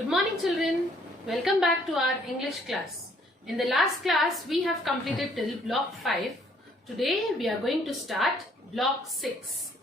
Good morning children. Welcome back to our English class. In the last class we have completed till block 5. Today we are going to start block 6.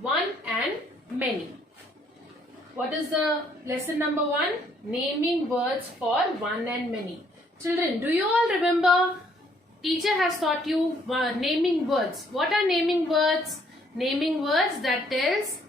One and many. What is the lesson number 1? Naming words for one and many. Children, do you all remember? Teacher has taught you naming words. What are naming words? Naming words that tells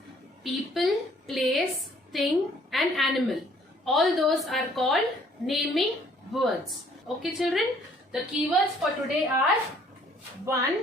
people, place, thing and animal. All those are called naming words. Okay children, the keywords for today are one,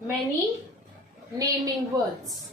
many, naming words.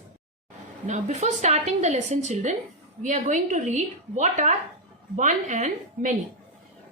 Now before starting the lesson children, we are going to read what are one and many.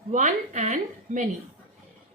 One and many.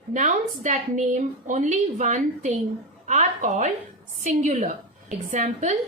Nouns that name only one thing are called singular. Example,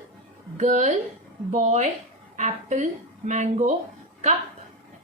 girl, boy, apple, mango, cup,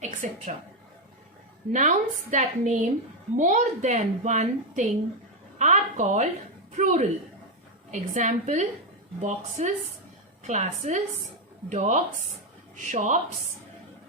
etc. Nouns that name more than one thing are called plural. Example, boxes, classes, dogs, shops,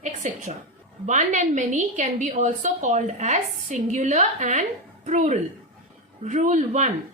etc. One and many can be also called as singular and plural. Rule 1.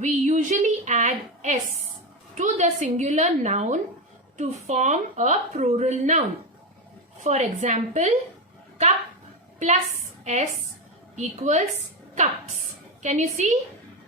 We usually add s to the singular noun to form a plural noun. For example, cup plus s equals cups. Can you see?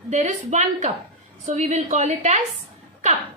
There is one cup. So we will call it as cup.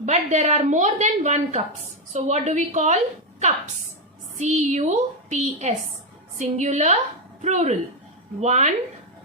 But there are more than one cups. So what do we call? Cups. C-U-P-S. Singular, plural. One,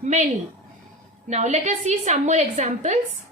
many. Now let us see some more examples.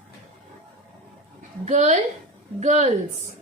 Girl, girls.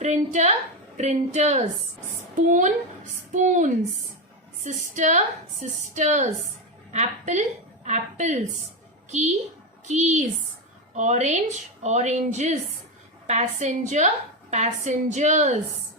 Printer, printers. Spoon, spoons. Sister, sisters. Apple, apples. Key, keys. Orange, oranges. Passenger, passengers.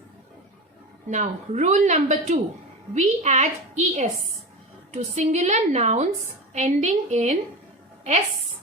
Now, rule number 2. We add es to singular nouns ending in s,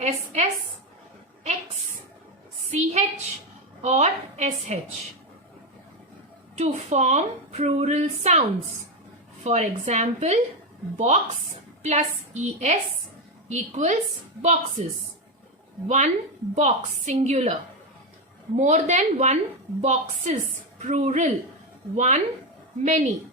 ss, x, ch or sh to form plural sounds. For example, box plus es equals boxes. One box singular. More than one boxes plural. One, many.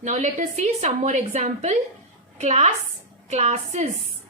Now let us see some more example. Class, classes.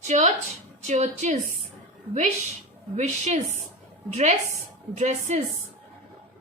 Church, churches. Wish, wishes. Dress, dresses.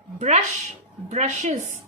Brush, brushes.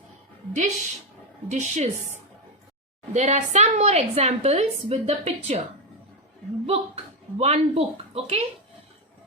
Dish, dishes. There are some more examples with the picture. Book, one book. Okay.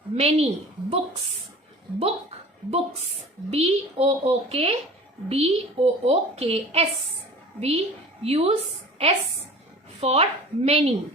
Many, books. Book, books. B-O-O-K, B-O-O-K-S. We use S for many.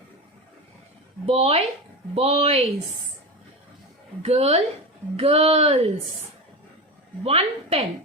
Boy, boys. Girl, girls. One pen.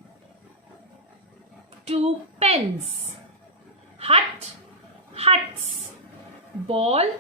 Two pens. Hut, huts. Ball,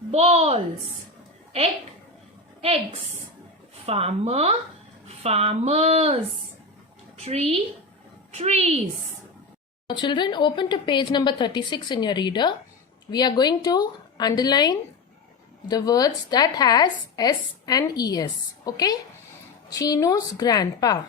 balls. Egg, eggs. Farmer, farmers. Tree, trees. Now children, open to page number 36 in your reader. We are going to underline the words that has s and es. Okay? Chinu's grandpa.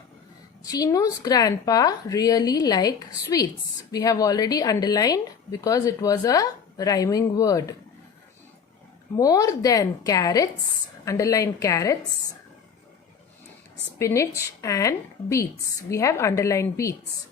Chinu's grandpa really like sweets. We have already underlined because it was a rhyming word. More than carrots. Underline carrots. Spinach and beets. We have underlined beets.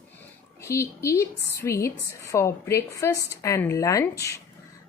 He eats sweets for breakfast and lunch.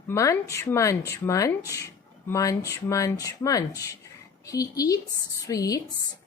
Munch, munch, munch. Munch, munch, munch. He eats sweets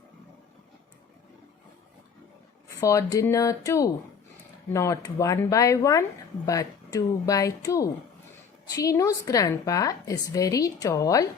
for dinner too. Not one by one, but two by two. Chinu's grandpa is very tall,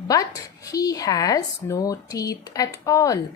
but he has no teeth at all.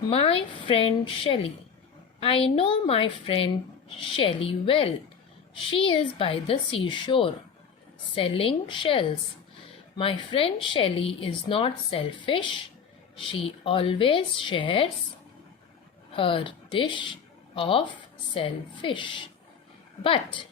My friend Shelley. I know my friend Shelley well. She is by the seashore, selling shells. My friend Shelley is not selfish. She always shares her dish of shellfish. But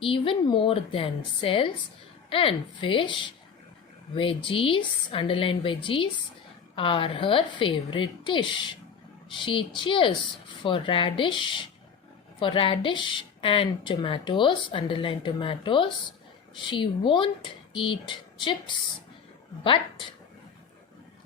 even more than shells and fish, veggies, underline veggies, are her favorite dish. She cheers for radish and tomatoes, underline tomatoes. She won't eat chips but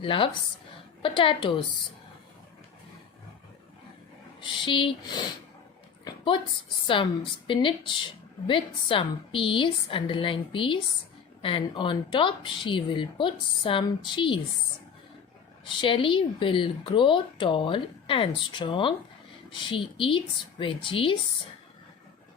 loves potatoes. She puts some spinach with some peas, underline peas, and on top she will put some cheese. Shelley will grow tall and strong. She eats veggies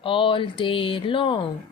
all day long.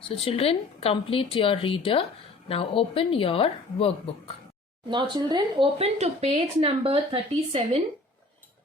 So children, complete your reader. Now open your workbook. Now children, open to page number 37.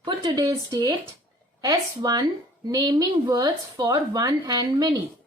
Put today's date. S1. Naming words for one and many.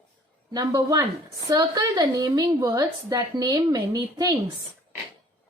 Number 1. Circle the naming words that name many things.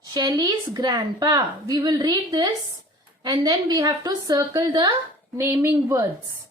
Shelley's grandpa. We will read this and then we have to circle the naming words.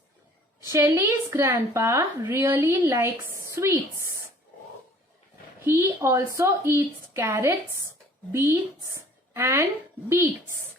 Shelley's grandpa really likes sweets. He also eats carrots, beets and beets.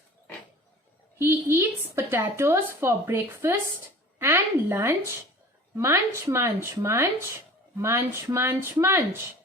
He eats potatoes for breakfast and lunch. Munch, munch, munch. Munch, munch, munch.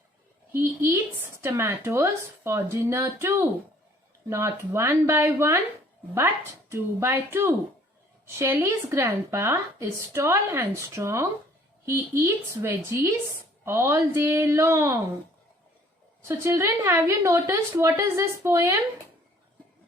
He eats tomatoes for dinner too. Not one by one, but two by two. Shelley's grandpa is tall and strong. He eats veggies all day long. So children, have you noticed what is this poem?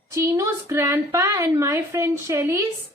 Chinu's grandpa and my friend Shelley's,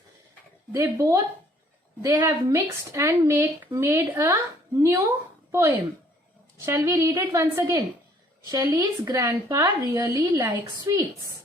they have mixed and made a new poem. Shall we read it once again? Shelley's grandpa really likes sweets.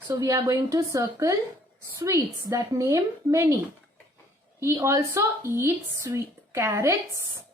So we are going to circle sweets that name many. He also eats carrots,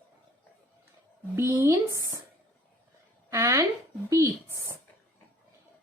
beans and beets.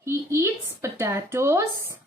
He eats potatoes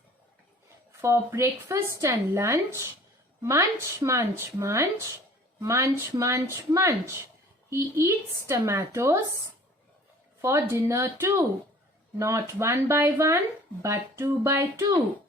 for breakfast and lunch. Munch, munch, munch. Munch, munch, munch. He eats tomatoes for dinner too. Not one by one, but two by two.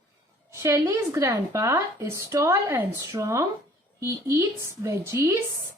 Shelley's grandpa is tall and strong. He eats veggies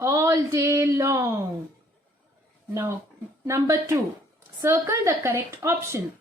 all day long. Now, number 2. Circle the correct option.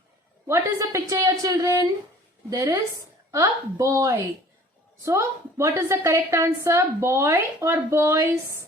What is the picture here, children? There is a boy. So, what is the correct answer? Boy or boys?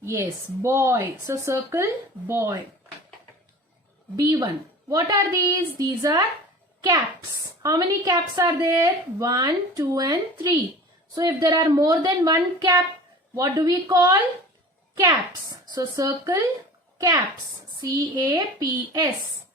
Yes, boy. So, circle boy. B1. What are these? These are caps. How many caps are there? 1, 2 and 3. So, if there are more than one cap, what do we call? Caps. So, circle caps. C-A-P-S.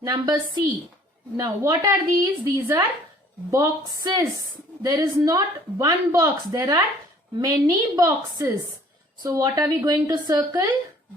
Number C. Now, what are these? These are boxes. There is not one box. There are many boxes. So, what are we going to circle?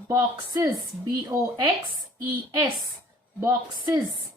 Boxes. B-O-X-E-S. Boxes.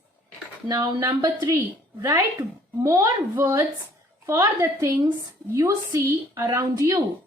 Now, number 3. Write more words for the things you see around you.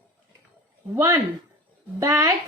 1. Bag.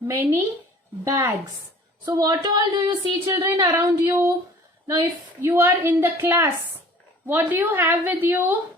Many bags. So, what all do you see, children, around you? Now, if you are in the class, what do you have with you?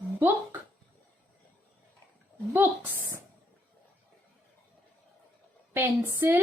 Book. Books. Pencil.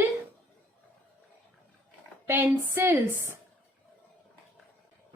Pencils.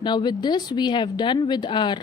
Now, with this, we have done with our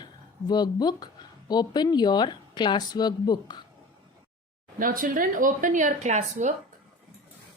workbook. Open your classwork book. Now, children, open your classwork.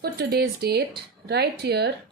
Put today's date. Write here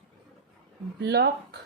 block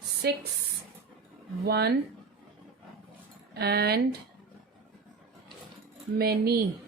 6, 1 and many.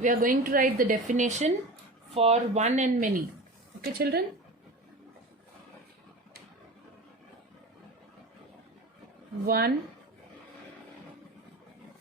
We are going to write the definition for one and many. Okay, children? One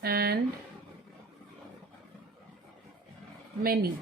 and many.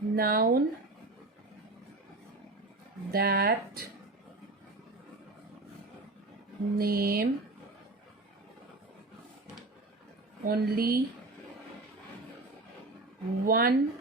Noun that name only one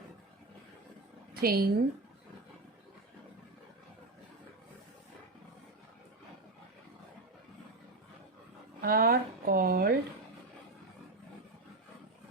thing are called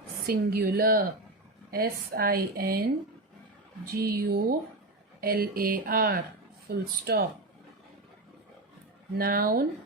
singular. singular, full stop. Noun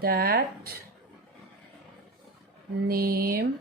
that name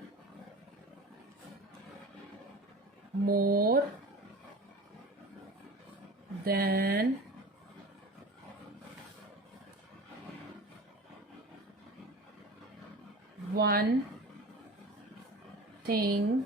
more than one thing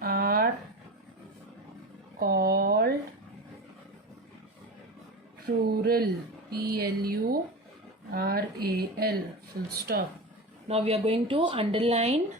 are called plural. plural, full stop. Now we are going to underline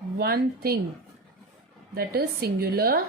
one thing, that is singular.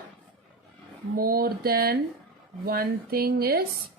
More than one thing is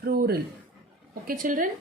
plural. Okay, children?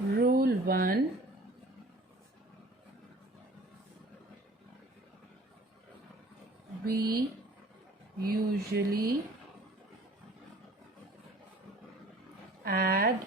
Rule 1. We usually add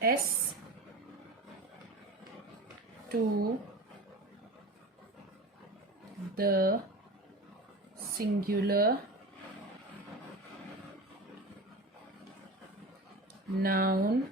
s to the singular noun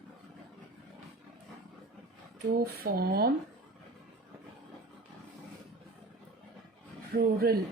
to form plural.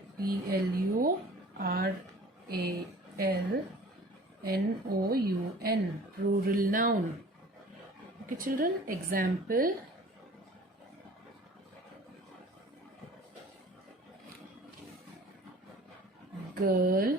plural, plural noun. Okay, children. Example: girl,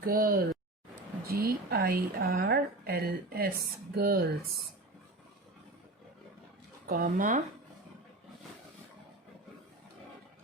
girl. girls, girls. Comma,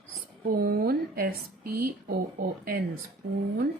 spoon, spoon, spoon,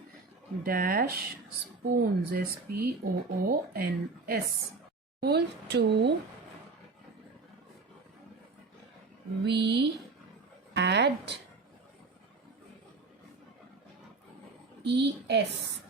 dash, spoons, spoons. Rule 2. We add es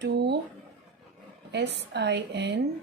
to singular,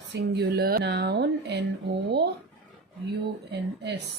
singular noun, nouns,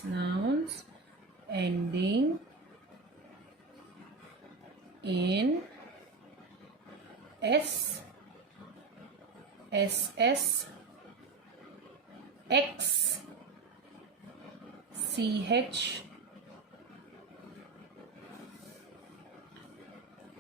nouns ending in s, ss, x, ch,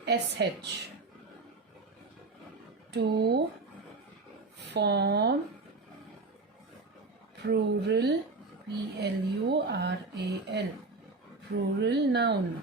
sh to form plural, plural, plural noun.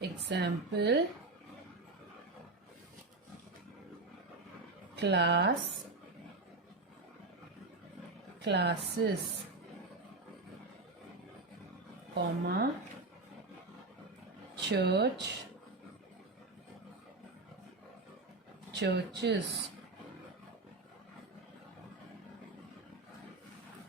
Example: class, classes, comma, church, churches.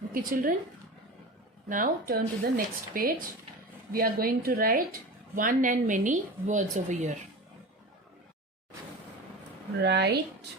Okay, children. Now turn to the next page. We are going to write one and many words over here. Write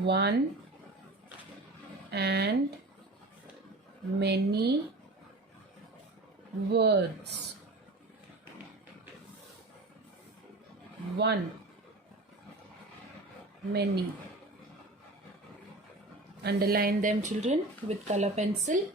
one and many words. One, many. Underline them, children, with color pencil.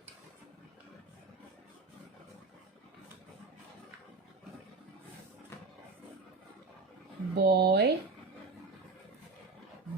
Boy,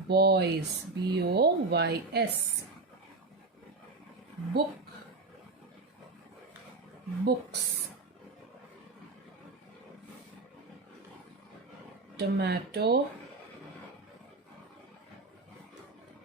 boys, boys. Book, books. tomato,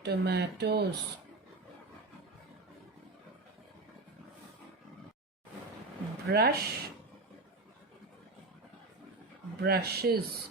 tomatoes. Brush, brushes.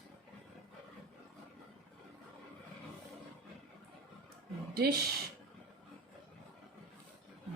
Dish,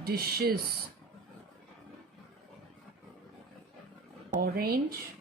dishes. Orange,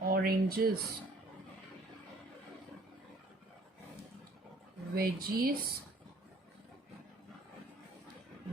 oranges. Veggies,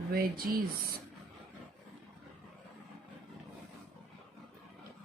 veggies.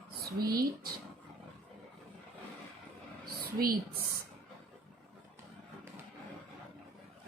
Sweet, sweets.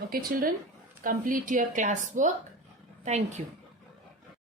Okay children, complete your classwork. Thank you.